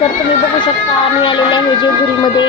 तर तुम्ही बघू शकता आम्ही आलेले आहे जेजुरीमध्ये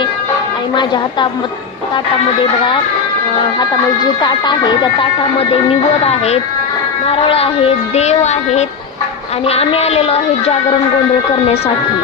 आणि माझ्या ताटामध्ये बघा हातामध्ये जे ताट आहे त्या ताटामध्ये निवद आहेत, नारळ आहेत, देव आहेत आणि आम्ही आलेलो आहे जागरण गोंधळ करण्यासाठी.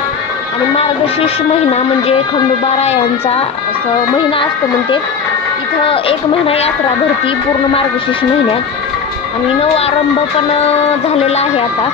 आणि मार्गशीर्ष महिना म्हणजे खंडोबारायांचा असं महिना असतो म्हणते. इथं 1 महिना यात्रा भरती पूर्ण मार्गशीर्ष महिन्यात आणि नवआरंभ पण झालेला आहे आता.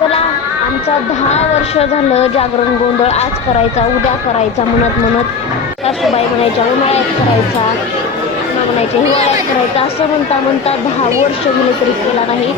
चला आमचा 10 वर्ष झालं जागरण गोंधळ आज करायचा उद्या करायचा म्हणत सासूबाई म्हणायच्या उन्हाळ्यात करायचा, पुन्हा म्हणायच्या हिवाळ्यात करायचा, असं म्हणता 10 वर्ष गेले तरी केला नाही.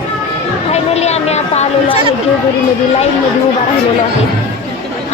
फायनली आम्ही आता आलेलो आहे जेजुरीमध्ये, लाईनमध्ये उभा राहिलेलो आहे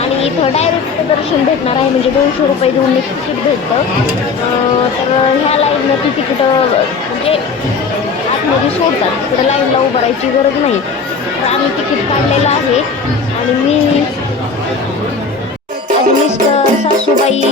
आणि इथं डायरेक्ट दर्शन भेटणार आहे. म्हणजे 200 रुपये देऊन एक तिकीट भेटतं. तर ह्या लाईननं ती तिकीट म्हणजे आतमध्ये सोडतात, तिकडे लाईनला उभं राहायची गरज नाही. तर आम्ही तिकीट काढलेलं आहे आणि मी माझे मिस्टर, सासूबाई,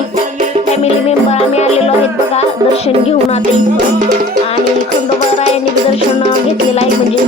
फॅमिली मेंबर आम्ही आलेलो आहेत बघा दर्शन घेऊन आता इथं. आणि खंडोबारायांनी दर्शन घेतलेलं आहे. म्हणजे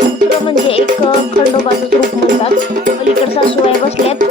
पुत्र म्हणजे एक खंडोबाचं रूप म्हणतात. पलीकडे सासूबाई बसल्यात,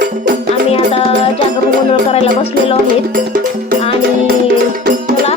आम्ही आता जागरण गोंधळ करायला बसलेलो आहेत. आणि चला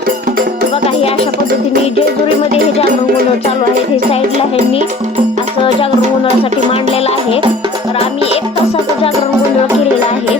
बघा हे अशा पद्धतीने जेजुरीमध्ये हे जागरण गोंधळ चालू आहे. हे साईडला ह्यांनी असं जागरण गोंधळासाठी मांडलेलं आहे. तर आम्ही 1 तासाचं जागरण गोंधळ केलेला आहे.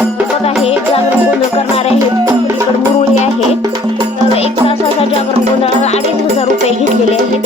बघा हे जागरण गोंधळ करणारे आहेत, पलीकडे मुरळी आहे. तर 1 तासाचा जागरण गोंधळाला 2,500 रुपये घेतलेले आहेत.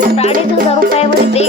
तर 2,500 रुपयामध्ये ते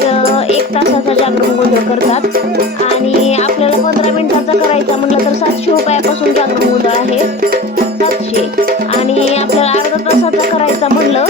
1 तासाचा जागरण गोंधळ करतात. आणि आपल्याला 15 मिनिटाचा करायचा म्हटलं तर 700 रुपयापासून जागरण गोंधळ आहे, 700. आणि आपल्याला अर्धा तासाचा करायचा म्हणलं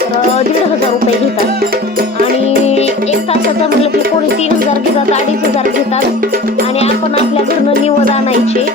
तर 1,500 रुपये घेतात. आणि 1 तासाचा म्हटलं की कोणी 3,000 घेतात, 2,500 घेतात. आणि आपण आपल्या घरनं निवद आणायचे.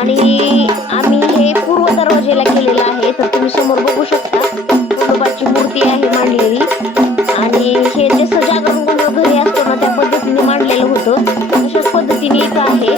आणि आम्ही हे पूर्व दरवाजेला केलेलं आहे. तर तुम्ही समोर बघू शकता खंडोबाची मूर्ती आहे मांडलेली. आणि हे जसं जागरण गोंधळ घरी असतो ना त्या पद्धतीने मांडलेलं होतं, तशाच पद्धतीने इथं आहे.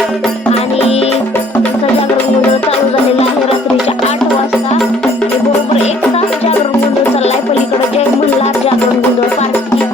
आणि त्यांचा जागरण गोंधळ चालू झालेला आहे रात्रीच्या 8 वाजता. आणि बरोबर 1 तास जागरण गोंधळ चाललाय. पलीकडे जय मल्हार जागरण गोंधळ पार्टी,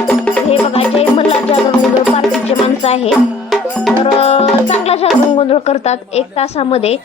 हे बघा जय मल्हार जागरण गोंधळ पार्टीचे माणसं आहेत. तर चांगला जागरण गोंधळ करतात 1 तासामध्ये.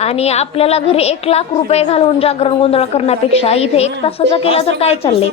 आणि आपल्याला घरी 1,00,000 रुपये घालून जागरण गोंधळ करण्यापेक्षा इथे 1 तासाचा केला तर काय चाललंय.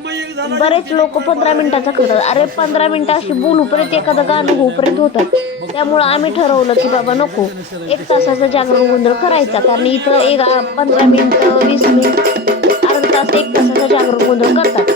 बरेच लोक 15 मिनिटाचा करतात. अरे 15 मिनिटं अशी बोलूपर्यंत एखादं गाणं होऊपर्यंत होतात. त्यामुळं आम्ही ठरवलं की बाबा नको 1 तासाचा जागरण गोंधळ करायचा. कारण इथं 15 मिनिटं 20 मिनिट अर्धा तास 1 तासाचा जागरण गोंधळ करतात.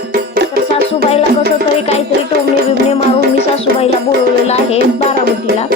तर सासूबाईला कसं तरी काहीतरी टोमणे बिमणे मारून मी सासूबाईला बोलवलेलं आहे बारामतीला.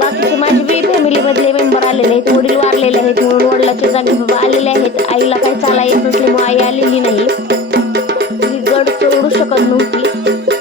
बाकीचे माझे बी फॅमिलीमधले मेंबर आलेले आहेत, वडील वारलेले आहेत म्हणून वडिलाच्या जागी बाबा आलेले आहेत. आईला काही चाला येत नसल्यामुळे आई आलेली नाही, ती गड चढू शकत नव्हती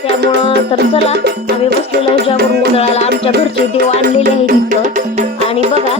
त्यामुळं. तर चला आम्ही बसलेलो आहे जागरण गोंधळाला. आमच्या घरचे देव आणलेले आहेत तिथं. आणि बघा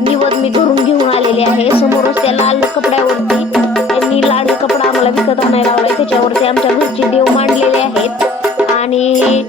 निवद मी घरून घेऊन आलेले आहे. समोरच त्या लाल कपड्यावरती त्यांनी लाल कपडा आम्हाला विकत आणायला लावलाय, त्याच्यावरती आमच्या घरचे देव मांडलेले आहेत. आणि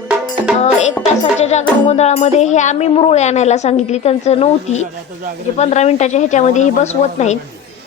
1 तासाच्या जागरण गोंधळामध्ये हे आम्ही मुरळी आणायला सांगितली, त्यांचं नव्हती. म्हणजे 15 मिनिटाच्या ह्याच्यामध्ये हे बसवत नाहीत.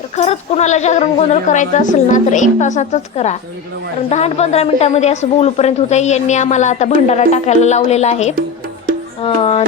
तर खरंच कुणाला जागरण गोंधळ करायचं असेल ना तर 1 तासाचंच करा. कारण 10-15 मिनिटामध्ये असं बोलूपर्यंत होतं. यांनी आम्हाला आता भंडारा टाकायला लावलेला आहे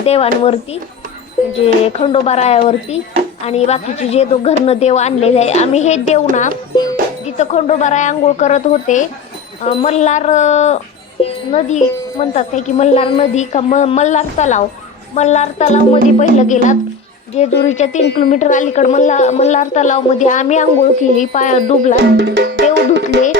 देवांवरती, म्हणजे खंडोबारायावरती. आणि बाकीचे जे घरनं देव आणलेले आहे, आम्ही हे देव ना जिथं खंडोबाराय आंघोळ करत होते मल्हार नदी म्हणतात काय की मल्हार नदी का मल्हार तलावमध्ये पहिलं गेलात. जेजुरीच्या 3 किलोमीटर अलीकडे मल्हार तलावमध्ये आम्ही आंघोळ केली, पाय डुबला, देव धुतले.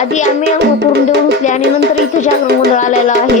आधी आम्ही आंघोळ करून देव धुतले आणि नंतर इथे जागरण गोंधळ आलेला आहे.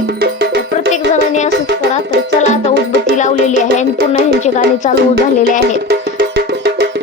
प्रत्येक जणांनी असंच करा. तर चला आता उदबत्ती लावलेली आहे आणि पुन्हा ह्यांचे गाणे चालू झालेले आहेत.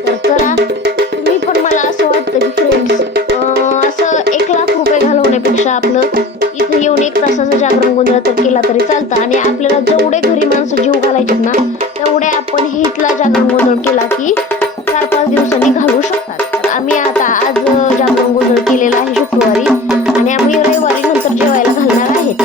तर चला तुम्ही पण, मला असं वाटतं की फ्रेंड्स असं 1,00,000 रुपये घालवण्यापेक्षा आपलं इथे येऊन 1 तासाचा जागरण गोंधळ तर केला तरी चालतं. आणि आपल्याला जेवढे घरी माणसं जीव घालायचे ना तेवढे आपण इथला जागरण गोंधळ केला की 4-5 दिवसांनी घालू शकतात. तर आम्ही आता आज जागरण गोंधळ केलेला आहे शुक्रवारी आणि आम्ही रविवारी नंतर जेवायला घालणार आहेत.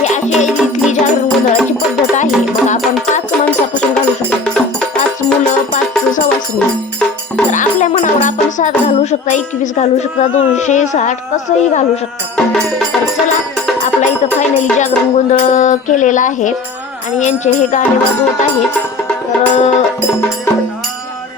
ही अशी इथली जागरण गोंधळाची पद्धत आहे. मग आपण 5 माणसापासून घालू शकतो, 5 मुलं, 5 सवासणी. तर आपल्या मनावर आपण 7 घालू शकता, 21 घालू शकता, 260 कसंही घालू शकता. तर चला आपला इथं फायनली जागरण गोंधळ गोंधळ केलेला आहे आणि यांचे हे गाणे वाजवत आहेत. तर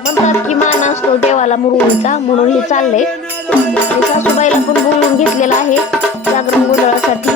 म्हणतात की मान असतो देवाला मुरळीचा, म्हणून हे चाललंय. आणि सासूबाईला पण बोलवून घेतलेलं आहे जागरण गोंधळासाठी.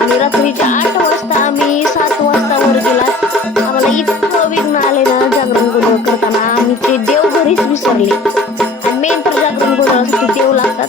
आणि रात्रीच्या 8 वाजता आम्ही 7 वाजता वर गेला. आम्हाला इतकं विघ्न आले ना जागरण गोंधळ करताना, आम्ही ते देव घरीच विसरले. आणि मेन तर जागरण गोंधळासाठी देव लागतात.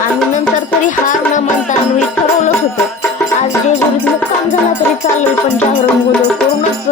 आम्ही नंतर तरी हार न मानता आम्ही ठरवलंच होतं आज जेजुरीत मुक्काम झाला तरी चालेल, पण जागरण गोंधळ करूनच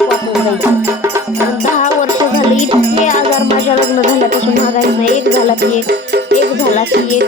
वाचून जायचं. 10 वर्ष झाले इतके आजार माझ्या लग्न झाल्यापासून मागायच नाही. एक झाला की एक झाला की एक.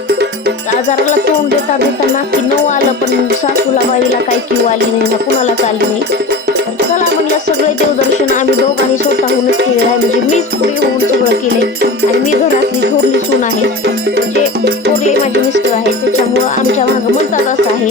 आजाराला तोंड देता देताना की 9 आलं, पण सासूला बाईला काही किव आली नाही ना कुणालाच आली नाही. तर चला म्हणलं सगळे देवदर्शन आम्ही दोघांनी स्वतःहूनच केलेलं आहे. म्हणजे मीच पुढे होऊन सगळं केले आणि मी घरातली थोरली सून आहे. म्हणजे थोरले माझे मिस्टर आहेत, त्याच्यामुळं आमच्या मागं म्हणतात असं आहे.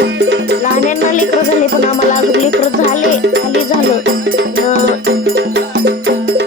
लहान्यांना लेकरं झाले, पण आम्हाला अजून लेकरं झाले खाली झालं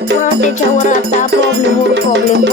पुन्हा त्याच्यावर आता प्रॉब्लेम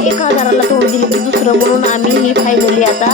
1000ला तोंड दिलं की दुसरं, म्हणून आम्ही ही फायनली आता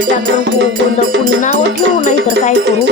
जागरण गोंधळ कुणी नावं ठेवू नाही तर काय करू.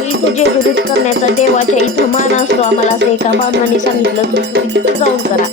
इथं जेजुरीत करण्याचा देवाच्या इथं मान असतो आम्हाला, असं एका बांधवांनी सांगितलं की तुम्ही तिथं जाऊन करा.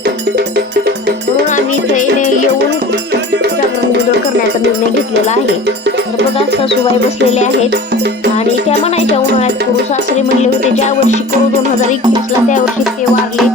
म्हणून आम्ही इथे येऊन जागरण गोंधळ करण्याचा निर्णय घेतलेला आहे. तर बघा सासूबाई बसलेले आहेत आणि त्या म्हणायच्या उन्हाळ्यात करू. सासरे म्हणले होते ज्या वर्षी करू 2021ला, त्या वर्षी ते वारले.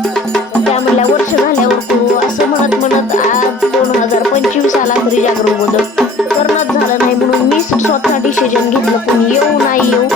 त्या म्हणल्या वर्ष झाल्यावर करू. असं म्हणत आज 2025 आला तरी जागरण गोंधळ करणंच झालं नाही. म्हणून मी स्वतः डिसिजन घेतलं कोणी येऊ नाही येऊ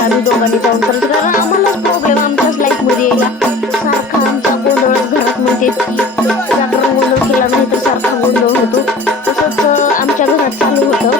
आम्ही दोघांनी जाऊन करायचं. कारण आम्हालाच प्रॉब्लेम आमच्याच लाईफमध्ये यायला. सारखा आमचा गोंधळच घरात म्हणते की जागरण गोंधळ केला नाही तर सारखा गोंधळ होतो. तसंच आमच्या घरात चालू होतं.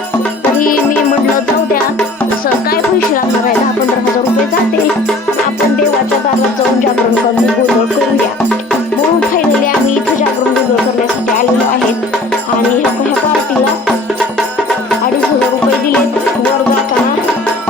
तरी मी म्हटलं जाऊ द्या, असं काय पैसे लागणार आहे, 10-15 हजार रुपये जातील, आपण देवाच्या दारात जाऊन जागरण गोंधळ करूया. म्हणून फायनली आम्ही इथं जागरण गोंधळ करण्यासाठी आलेलो आहेत. आणि ह्या पार्टीला 2,500 रुपये दिले. वर जाताना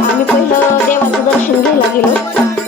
आम्ही पहिलं देवाचं दर्शन घ्यायला गेलो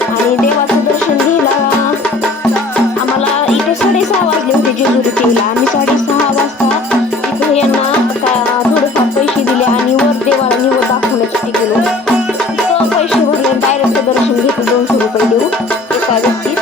आणि देवाचं दर्शन घ्यायला आम्हाला इथं 6:30 वाजले होते जेजुरीत यायला. आम्ही 6:30 वाजता इथं यांना थोडेफार पैसे दिले आणि वर देवाला निवड दाखवण्यासाठी गेलो. तो पैसे भरले, डायरेक्ट दर्शन घेतलं 200 रुपये देऊ एका व्यक्तीत.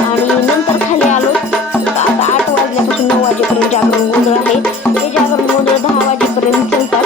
आणि नंतर खाली आलो. आता 8 वाजल्यापासून 9 वाजेपर्यंत जागरण गोंधळ आहे. हे जागरण गोंधळ 10 वाजेपर्यंत चालतात.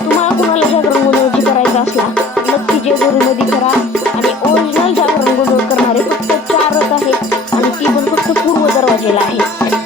तुम्हाला कुणाला जागरण गोंधळ करायचा असला नक्की जेजुरीमध्ये करा. आणि ओरिजिनल जागरण गोंधळ करणारे फक्त 4च आहेत आणि ती पण फक्त पूर्व दरवाजेला आहे.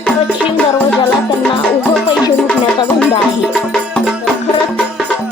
पश्चिम दरवाजाला त्यांना उभं पैसे लुटण्याचा धंदा आहे. तर खरंच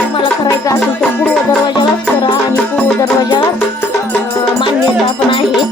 तुम्हाला करायचं असेल तर पूर्व दरवाजालाच करा आणि पूर्व दरवाजालाच मान्यता पण आहे.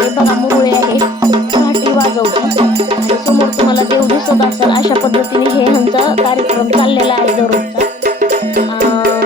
हे बघा मुरळे आहे, घाटी वाजवतो आणि समोर तुम्हाला देव दिसत असेल. अशा पद्धतीने हे ह्यांचा कार्यक्रम चाललेला आहे दररोजचा.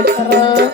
तर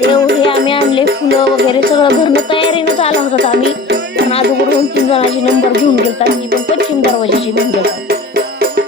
देव हे आम्ही आणले, फुलं वगैरे सगळं भरणं तयारीनं आला होता आम्ही. पण अगोदर 2-3 जणांची नंबर घेऊन गेलतात, ती पण पश्चिम दरवाजाची घेऊन गेलतात.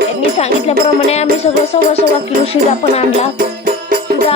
त्यांनी सांगितल्याप्रमाणे आम्ही सगळं 1.25 किलो शिरा पण आणला. शिरा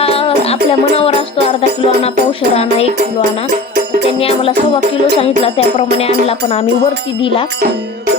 आपल्या मनावर असतो, अर्धा किलो आणा, पावशेर आणा, 1 किलो आणा. त्यांनी आम्हाला 1.25 किलो सांगितला, त्याप्रमाणे आणला. पण आम्ही वरती दिला,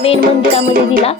मेन मंदिरामध्ये दिला.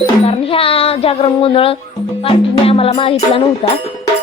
कारण ह्या जागरण गोंधळ पार्टीने आम्हाला मागितला नव्हता.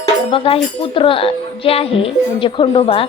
तर बघा हे पुत्र जे आहे म्हणजे खंडोबा,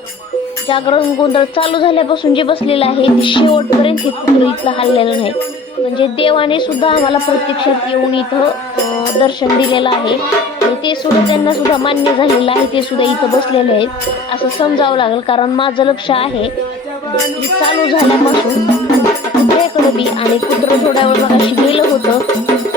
जागरण गोंधळ चालू झाल्यापासून जे बसलेलं आहे ते शेवटपर्यंत हे पुत्र इथलं हललेलं नाही. म्हणजे देवाने सुद्धा आम्हाला प्रत्यक्षात येऊन इथं दर्शन दिलेलं आहे आणि ते सुद्धा त्यांना सुद्धा मान्य झालेलं आहे. ते सुद्धा इथं बसलेले आहेत असं समजावं लागेल. कारण माझं लक्ष आहे की चालू झाल्यापासून कुत्र्याकडे बी, आणि कुत्रं थोड्या वेळ बघाशी गेलं होतं.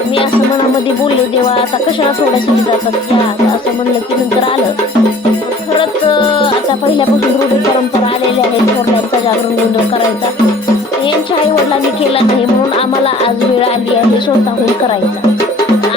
मी असं मनामध्ये बोललो देवा आता कशाला थोड्यासाठी जातात या, असं म्हणलं की नंतर आलं. खरंच आता पहिल्यापासून रूढी परंपरा आलेल्या आहेत थोरल्यांचा जागरण गोंधळ करायचा. यांच्या आई वडिलांनी केला नाही म्हणून आम्हाला आज वेळ आली आहे स्वतःहून करायचा.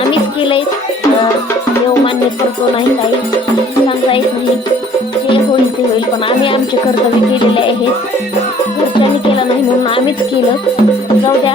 आम्हीच केलंय. देव मान्य करतो नाही काही सांगता येत नाही, जे होईल ते होईल. पण आम्ही आमचे कर्तव्य केलेले आहेत. घरच्यांनी केलं नाही म्हणून आम्हीच केलं. जाऊ द्या.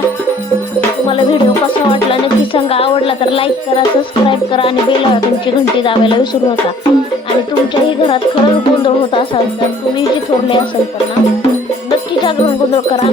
तुम्हाला व्हिडिओ कसा वाटला नक्की सांगा. आवडला तर लाईक करा, सबस्क्राईब करा आणि बेल आयकॉनची घंटी दाबायला विसरू नका. आणि तुमच्याही घरात खरंच गोंधळ होत असाल तर, तुम्ही जे थोरले असेल तर ना नक्की जागरण गोंधळ करा.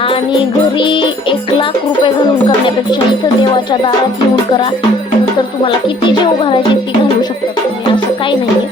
आणि घरी 1,00,000 रुपये घालून करण्यापेक्षा इथं देवाच्या दारात येऊन करा. नंतर तुम्हाला किती जेव घालायचे ती घालू शकता तुम्ही. असं काही नाही.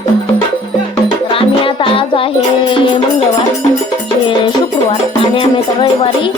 तर आम्ही आता आज आहे मंगळवार शुक्रवार आणि आम्ही आता रविवारी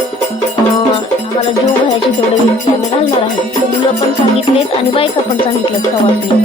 आम्हाला जीव घालायचे तेवढे व्यक्ती आम्ही घालणार आहे. मुलं पण सांगितलेत आणि बायका पण सांगितलेत सवासनी.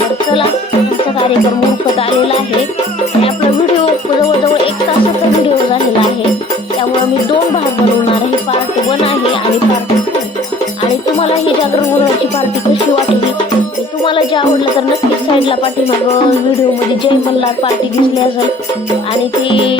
तर चला, आमचा कार्यक्रम मोफत आलेला आहे आणि आपला व्हिडिओ जवळजवळ 1 तासाचा व्हिडिओ झालेला आहे. त्यामुळे मी 2 भाग बनवणार आहे, पार्ट 1 आहे आणि पार्ट 2. आणि तुम्हाला ही जागरण गोंधळाची पार्टी कशी वाटली ते तुम्हाला जे आवडलं तर नक्कीच साईडला पाठीमागं व्हिडिओमध्ये जय मल्हार पार्टी दिसली असेल आणि ती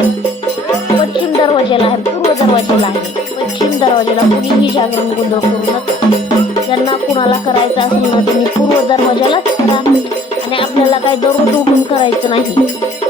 पश्चिम दरवाजाला आहे, पूर्व दरवाजाला आहे. पश्चिम दरवाजाला कुणीही जागरण गोंधळ करू नका. ज्यांना कुणाला करायचं असेल ना त्यांनी पूर्व दरवाजालाच करा आणि आपल्याला काय दररोज उठून करायचं नाही,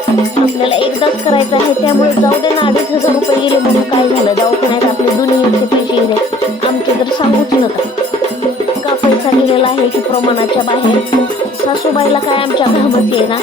आपल्याला एकदाच करायचं आहे. त्यामुळे जाऊ दे ना, 2,500 रुपये गेले म्हणून काय झालं, दवाखान्यात आपले दुनियेचे पैसे गेले, आमचे तर सांगूच नका. का पैसा गेलेला आहे की प्रमाणाच्या बाहेर. सासूबाईला काय आमच्या घामच आहे ना,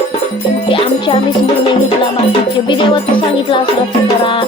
ते आम्हीच निर्णय घेतला. बाकीचे बिदेवाचं सांगितलं असं करा,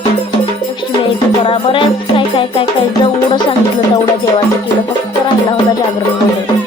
लक्ष्मी यायचं करा, बऱ्याच काय जेवढं सांगितलं तेवढ्या देवाचं केलं. फक्त राहिला होता जागरण गोंधळ.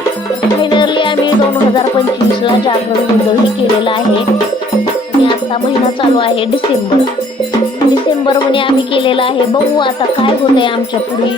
फायनली आम्ही 2025ला जागरण गोंधळ ही केलेला आहे आणि आता महिना चालू आहे डिसेंबर मध्ये आम्ही केलेला आहे. बघू आता काय होतंय आमच्या पुढे,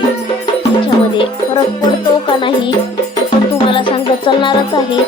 त्याच्यामध्ये फरक पडतो का नाही पण तुम्हाला सांगत चालणारच आहे.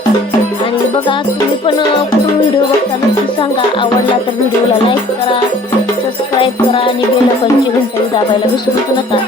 आणि बघा, तुम्ही पण कुठून व्हिडिओ बघता नक्की सांगा. आवडला तर व्हिडिओला लाईक करा, सबस्क्राईब करा आणि बेल आयकॉनची घंटी दाबायला विसरूच नका.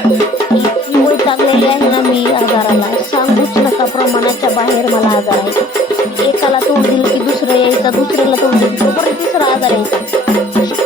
इतकी वय टाकलेली आहे ना मी आजाराला, सांगूच नका. प्रमाणाच्या बाहेर मला आजार आहे. एकाला तोंड दिलं की दुसरं यायचा, दुसऱ्याला तोंड दिलं की परत तिसरा आजार यायचा.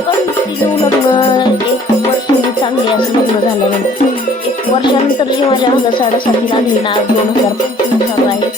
कंटिन्यू लग्न 1 वर्ष चांगली असं लग्न झाल्यानंतर 1 वर्षानंतर जी माझ्या अंगात साडेसाती लागली ना, 2025 चालू आहे,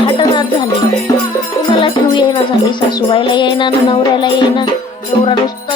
हटनाच झाली. कुणाला क्यू येईना झाली, सासूबाईला येईना ना नवऱ्याला येईना. नवरा नुसता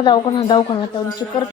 दवाखाना त्यांची